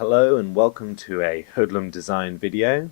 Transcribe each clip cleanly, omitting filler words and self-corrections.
Hello and welcome to a Hoodlum Design video.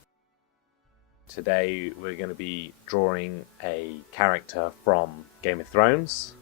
Today we're going to be drawing a character from Game of Thrones,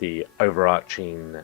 the overarching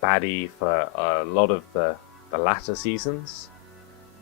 baddie for a lot of the latter seasons,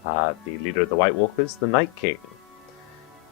the leader of the White Walkers, the Night King.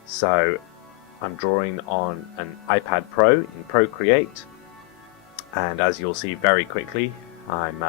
So I'm drawing on an iPad Pro in Procreate, and as you'll see very quickly, I'm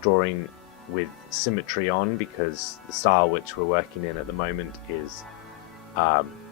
drawing with symmetry on because the style which we're working in at the moment is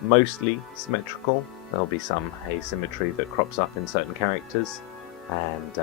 mostly symmetrical. There'll be some asymmetry that crops up in certain characters, and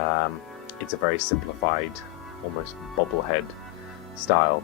it's a very simplified, almost bobblehead style.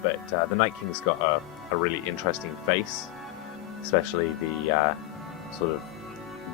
But the Night King's got a really interesting face, especially the sort of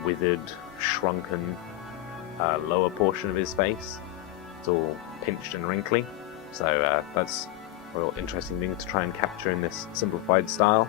withered, shrunken lower portion of his face. It's all pinched and wrinkly, so that's a real interesting thing to try and capture in this simplified style,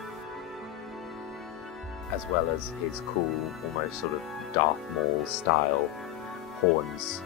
as well as his cool, almost sort of Darth Maul style horns,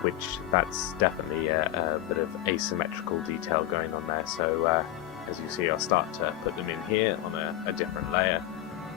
which that's definitely a bit of asymmetrical detail going on there. So as you see, I'll start to put them in here on a different layer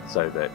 so that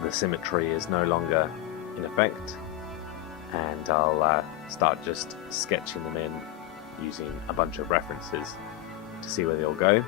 the symmetry is no longer in effect, and I'll start just sketching them in using a bunch of references to see where they'll go.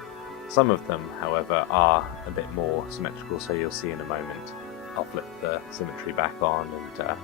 Some of them, however, are a bit more symmetrical, so you'll see in a moment. I'll flip the symmetry back on and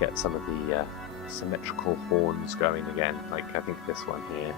get some of the symmetrical horns going again, like I think this one here.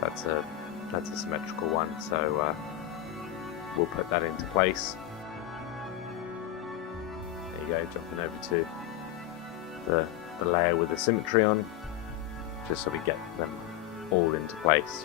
That's a symmetrical one, so we'll put that into place. There you go, jumping over to the layer with the symmetry on, just so we get them all into place.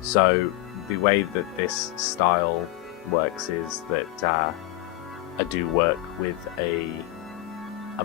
So the way that this style works is that I do work with a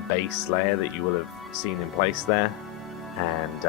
base layer that you will have seen in place there, and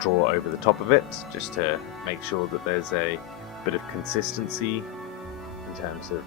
draw over the top of it just to make sure that there's a bit of consistency in terms of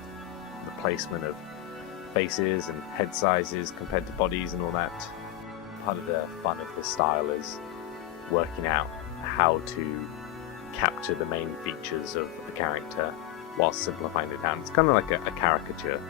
the placement of faces and head sizes compared to bodies and all that. Part of the fun of this style is working out how to capture the main features of the character while simplifying it down. It's kind of like a caricature,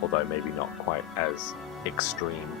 although maybe not quite as extreme.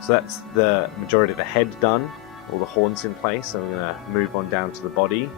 So that's the majority of the head done, all the horns in place. So we're going to move on down to the body,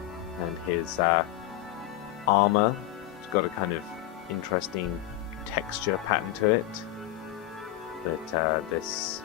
and his armor. It's got a kind of interesting texture pattern to it, but this,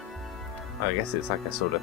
I guess it's like a sort of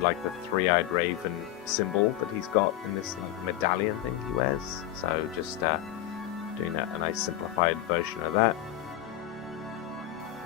like the three-eyed raven symbol that he's got in this like medallion thing he wears. So just doing a nice simplified version of that.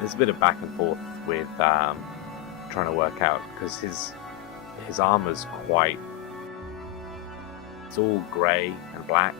There's a bit of back and forth with trying to work out, because his armor's quite, it's all grey and black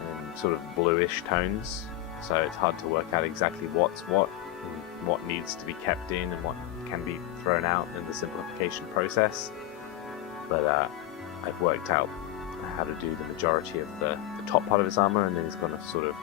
and sort of bluish tones, so it's hard to work out exactly what's what and what needs to be kept in and what can be thrown out in the simplification process. But I've worked out how to do the majority of the top part of his armor, and then he's got a sort of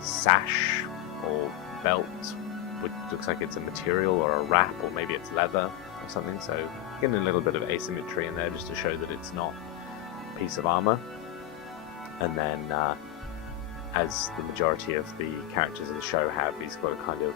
sash or belt which looks like it's a material or a wrap, or maybe it's leather or something, so getting a little bit of asymmetry in there just to show that it's not a piece of armor. And then as the majority of the characters in the show have, he's got a kind of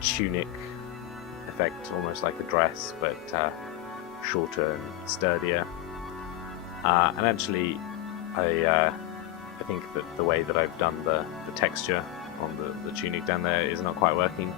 tunic effect, almost like a dress, but shorter and sturdier. And actually I think that the way that I've done the texture on the tunic down there is not quite working,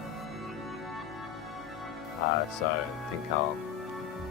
so I think I'll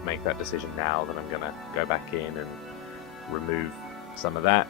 make that decision now, that I'm going to go back in and remove some of that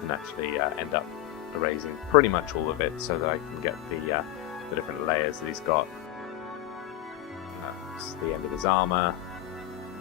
and actually end up erasing pretty much all of it so that I can get the different layers that he's got. That's the end of his armor,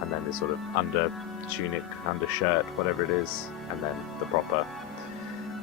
and then this sort of under tunic, undershirt, whatever it is, and then the proper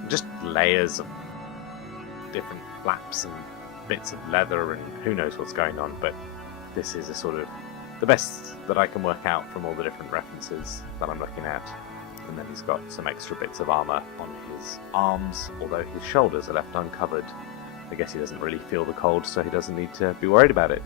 just layers of different flaps and bits of leather and who knows what's going on. But this is a sort of the best that I can work out from all the different references that I'm looking at. And then he's got some extra bits of armor on his arms, although his shoulders are left uncovered I guess he doesn't really feel the cold, so he doesn't need to be worried about it.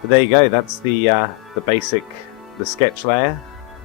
But there you go, that's the basic, the sketch layer.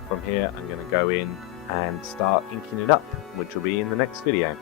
From here I'm going to go in and start inking it up, which will be in the next video.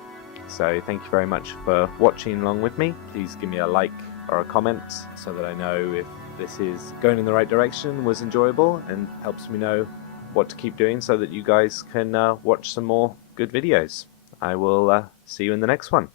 So thank you very much for watching along with me. Please give me a like or a comment so that I know if this is going in the right direction, was enjoyable, and helps me know what to keep doing so that you guys can watch some more good videos. I will see you in the next one.